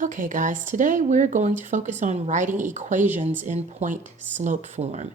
Okay guys, today we're going to focus on writing equations in point-slope form.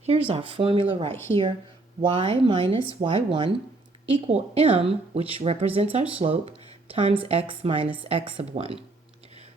Here's our formula right here. Y minus y1 equal m, which represents our slope, times x minus x sub 1.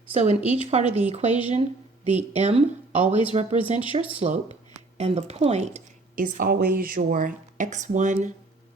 So in each part of the equation, the m always represents your slope, and the point is always your x1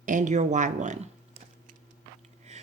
and your y1.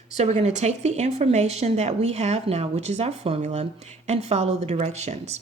So we're going to take the information that we have now, which is our formula, and follow the directions.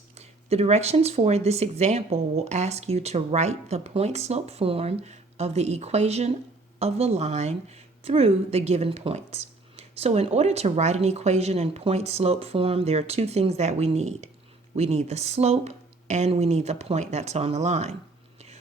The directions for this example will ask you to write the point-slope form of the equation of the line through the given points. So in order to write an equation in point-slope form, there are two things that we need. We need the slope and we need the point that's on the line.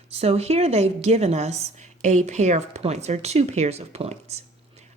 So here they've given us a pair of points, or two pairs of points.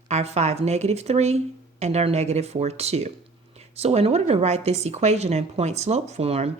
Our 5, -3, and our -4, 2. So in order to write this equation in point-slope form,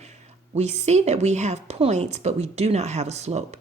we see that we have points, but we do not have a slope.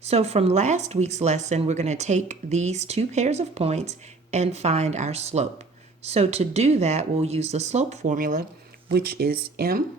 So from last week's lesson, we're going to take these two pairs of points and find our slope. So to do that, we'll use the slope formula, which is m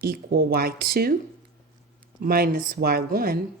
equal y2 minus y1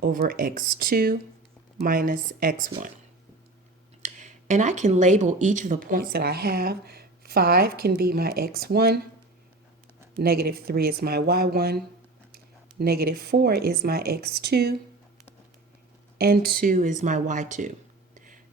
over x2 minus x1. And I can label each of the points that I have. 5 can be my x1, -3 is my y1, -4 is my x2, and 2 is my y2.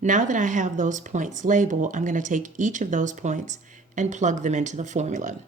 Now that I have those points labeled, I'm going to take each of those points and plug them into the formula.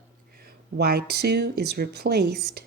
y2 is replaced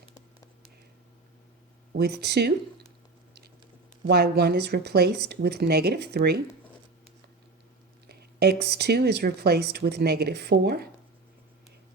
with 2, y1 is replaced with -3, x2 is replaced with -4,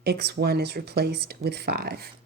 x1 is replaced with 5.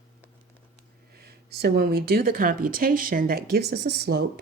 So when we do the computation, that gives us a slope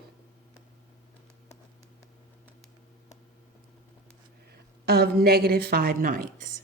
of -5/9.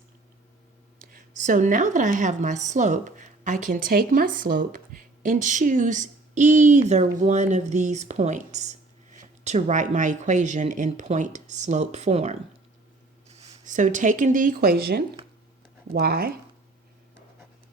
So now that I have my slope, I can take my slope and choose either one of these points to write my equation in point-slope form. So taking the equation, y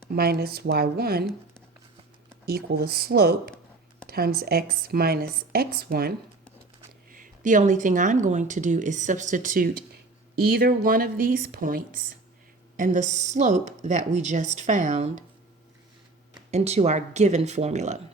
minus y1 equal the slope times x minus x1. The only thing I'm going to do is substitute either one of these points and the slope that we just found into our given formula.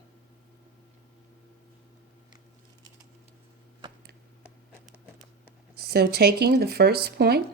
So taking the first point,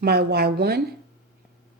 my y1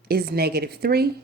is -3.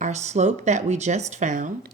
Our slope that we just found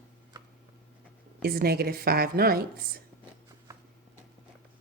is -5/9.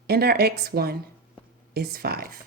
And our x1 is 5.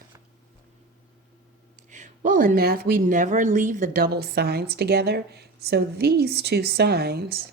Well, in math, we never leave the double signs together, so these two signs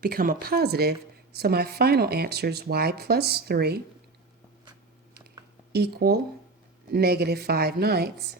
become a positive, so my final answer is y plus 3 equal -5/9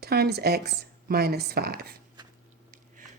times x minus 5.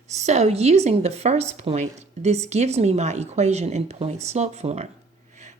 So using the first point, this gives me my equation in point-slope form.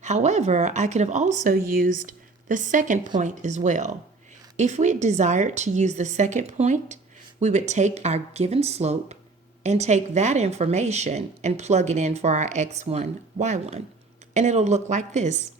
However, I could have also used the second point as well. If we desired to use the second point, we would take our given slope and take that information and plug it in for our x1, y1. And it'll look like this.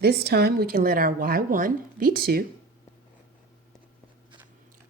This time we can let our y1 be 2.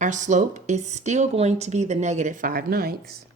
Our slope is still going to be the -5/9.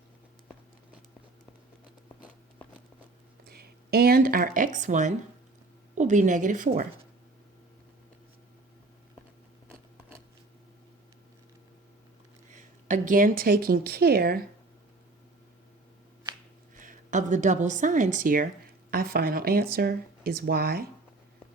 And our x1 will be -4. Again, taking care of the double signs here, our final answer is y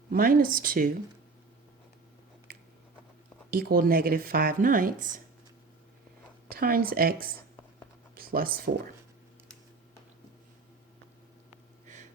minus 2 equal -5/9 times x plus 4.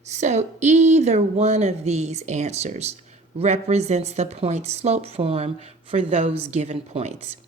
So either one of these answers represents the point-slope form for those given points.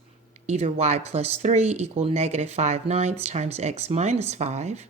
Either y plus 3 equal -5/9 times x minus 5,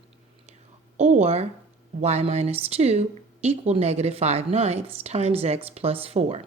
or y minus 2 equal negative 5/9 times x plus 4.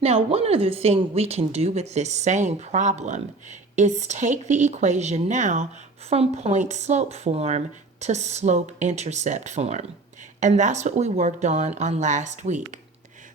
Now, one other thing we can do with this same problem is take the equation now from point-slope form to slope-intercept form. And that's what we worked on last week.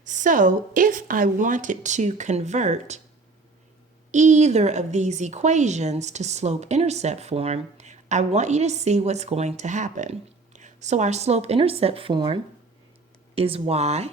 So if I wanted to convert either of these equations to slope-intercept form, I want you to see what's going to happen. So our slope-intercept form is y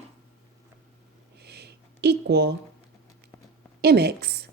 equal mx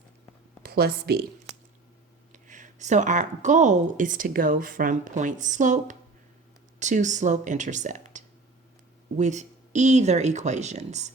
plus b. So our goal is to go from point slope to slope intercept with either equations.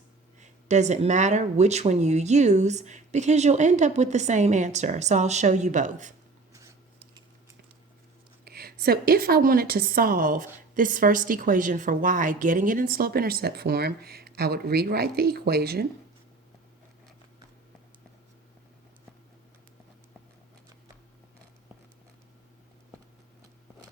Doesn't matter which one you use because you'll end up with the same answer. So I'll show you both. So if I wanted to solve this first equation for y, getting it in slope-intercept form, I would rewrite the equation.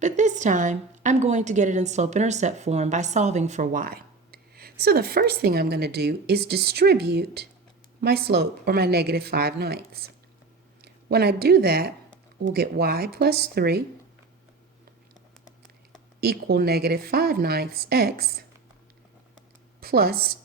But this time, I'm going to get it in slope-intercept form by solving for y. So the first thing I'm going to do is distribute my slope, or my negative 5/9. When I do that, we'll get y plus 3 equal negative 5/9 x plus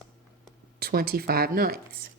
25/9.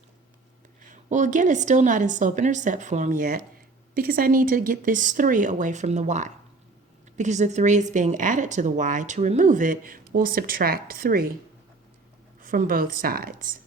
Well, again, it's still not in slope-intercept form yet because I need to get this 3 away from the y. Because the 3 is being added to the y, to remove it, we'll subtract 3 from both sides.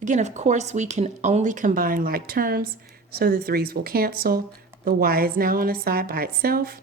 Again, of course, we can only combine like terms, so the 3's will cancel. The y is now on a side by itself.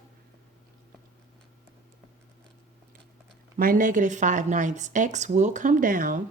My negative 5/9 x will come down.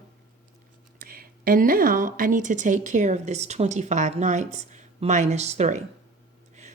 And now I need to take care of this 25/9 minus 3.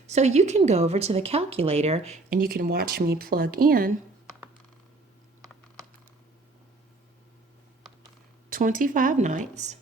So you can go over to the calculator and you can watch me plug in 25/9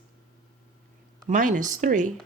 minus 3,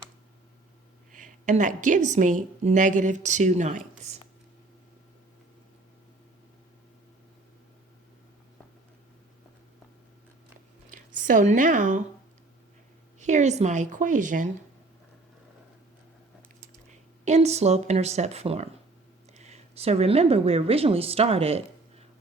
and that gives me negative 2/9. So now, here is my equation in slope-intercept form. So remember, we originally started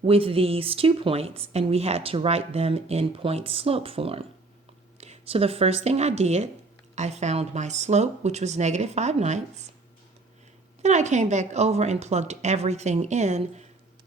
with these 2 points and we had to write them in point-slope form. So the first thing I did, I found my slope, which was negative 5/9. Then I came back over and plugged everything in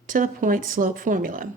to the point-slope formula.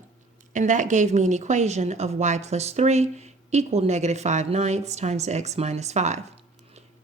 And that gave me an equation of y plus 3 equal negative 5/9 times x minus 5.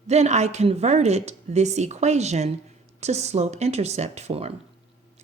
Then I converted this equation to slope-intercept form.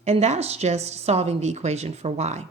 And that's just solving the equation for y.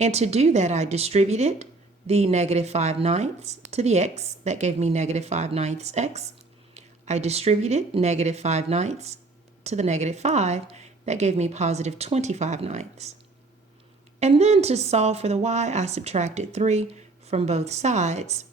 And to do that, I distributed the negative 5/9 to the x. That gave me negative 5/9 x. I distributed negative 5/9 to the negative 5. That gave me positive 25/9. And then to solve for the y, I subtracted 3 from both sides.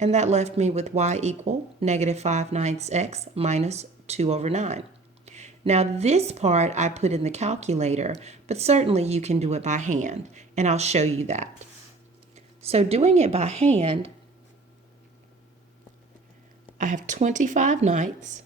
And that left me with y equal negative 5/9 x minus 2/9. Now this part I put in the calculator, but certainly you can do it by hand, and I'll show you that. So doing it by hand, I have 25/9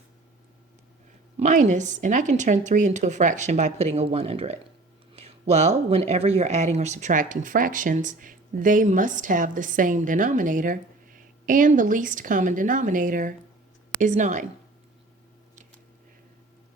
minus, and I can turn 3 into a fraction by putting a 1 under it. Well, whenever you're adding or subtracting fractions, they must have the same denominator, and the least common denominator is 9.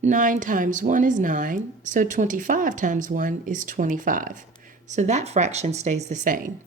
9 times 1 is 9, so 25 times 1 is 25. So that fraction stays the same.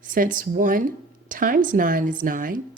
Since 1 times 9 is 9,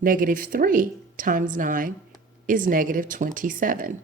negative 3 times 9 is negative 27.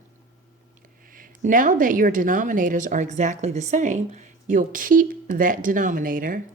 Now that your denominators are exactly the same, you'll keep that denominator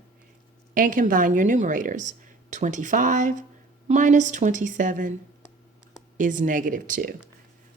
and combine your numerators. 25 minus 27 is negative 2.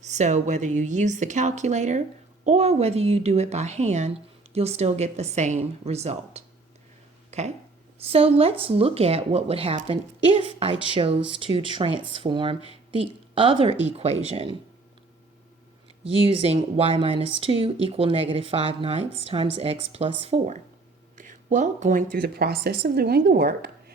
So whether you use the calculator or whether you do it by hand, you'll still get the same result. Okay, so let's look at what would happen if I chose to transform the other equation using y minus 2 equal negative 5/9 times x plus 4. Well, going through the process of doing the work,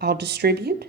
I'll distribute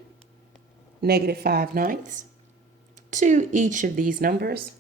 negative 5/9 to each of these numbers.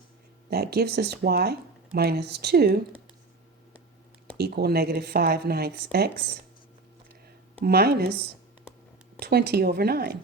That gives us y minus 2 equal negative 5/9 x minus 20 over 9.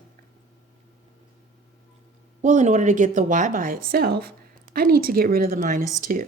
Well, in order to get the y by itself, I need to get rid of the minus 2.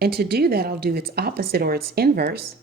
And to do that, I'll do its opposite or its inverse,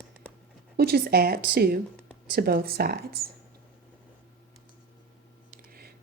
which is add 2 to both sides.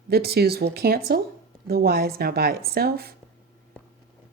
The 2's will cancel. The y is now by itself.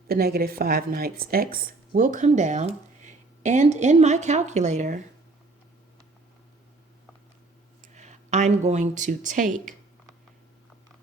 The negative 5/9 x will come down. And in my calculator, I'm going to take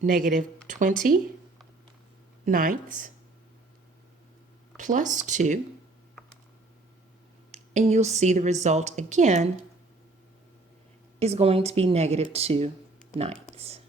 negative 20/9 plus 2, and you'll see the result again is going to be negative 2/9.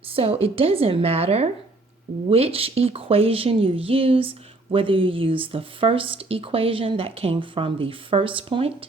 So it doesn't matter which equation you use, whether you use the first equation that came from the first point,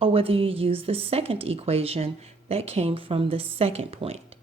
or whether you use the second equation that came from the second point.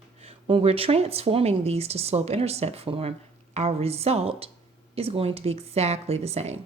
When we're transforming these to slope-intercept form, our result is going to be exactly the same.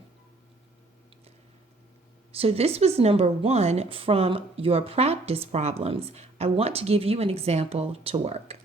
So this was number 1 from your practice problems. I want to give you an example to work.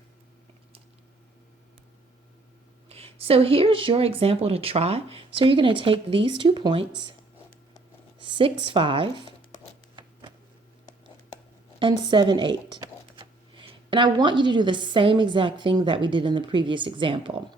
So here's your example to try. So you're going to take these 2 points, 6, 5, and 7, 8. And I want you to do the same exact thing that we did in the previous example.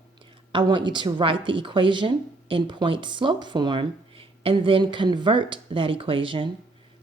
I want you to write the equation in point-slope form and then convert that equation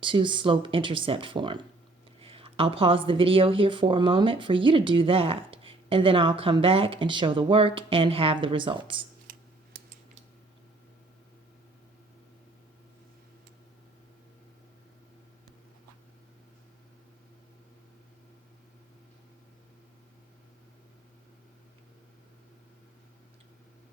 to slope-intercept form. I'll pause the video here for a moment for you to do that, and then I'll come back and show the work and have the results.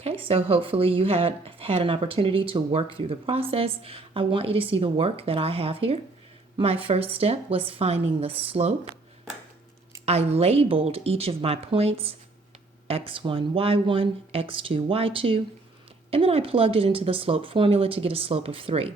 Okay, so hopefully you had an opportunity to work through the process. I want you to see the work that I have here. My first step was finding the slope. I labeled each of my points x1, y1, x2, y2, and then I plugged it into the slope formula to get a slope of 3.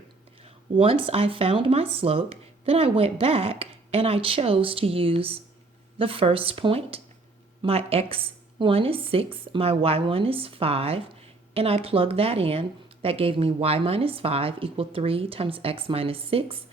Once I found my slope, then I went back and I chose to use the first point. My x1 is 6, my y1 is 5, and I plugged that in. That gave me y minus 5 equal 3 times x minus 6.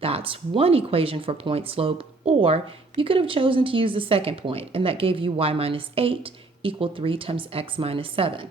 That's one equation for point slope, or you could have chosen to use the second point, and that gave you y minus 8 equal 3 times x minus 7.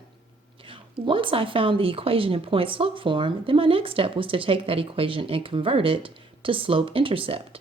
Once I found the equation in point slope form, then my next step was to take that equation and convert it to slope intercept.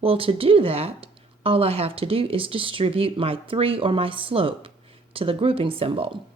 Well, to do that, all I have to do is distribute my 3 or my slope to the grouping symbol.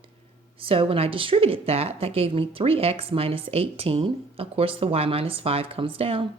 So when I distributed that, that gave me 3x minus 18. Of course, the y minus 5 comes down.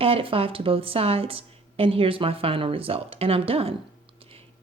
Added 5 to both sides, and here's my final result, and I'm done.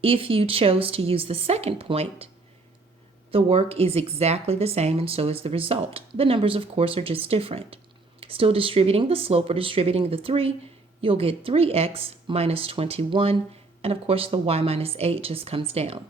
If you chose to use the second point, the work is exactly the same, and so is the result. The numbers, of course, are just different. Still distributing the slope or distributing the 3, you'll get 3x minus 21, and of course the y minus 8 just comes down.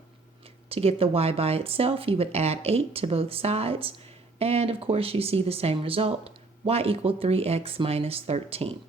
To get the y by itself, you would add 8 to both sides, and of course you see the same result, y equal 3x minus 13.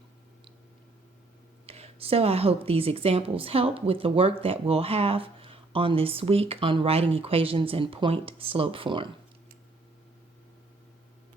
So I hope these examples help with the work that we'll have on this week on writing equations in point slope form.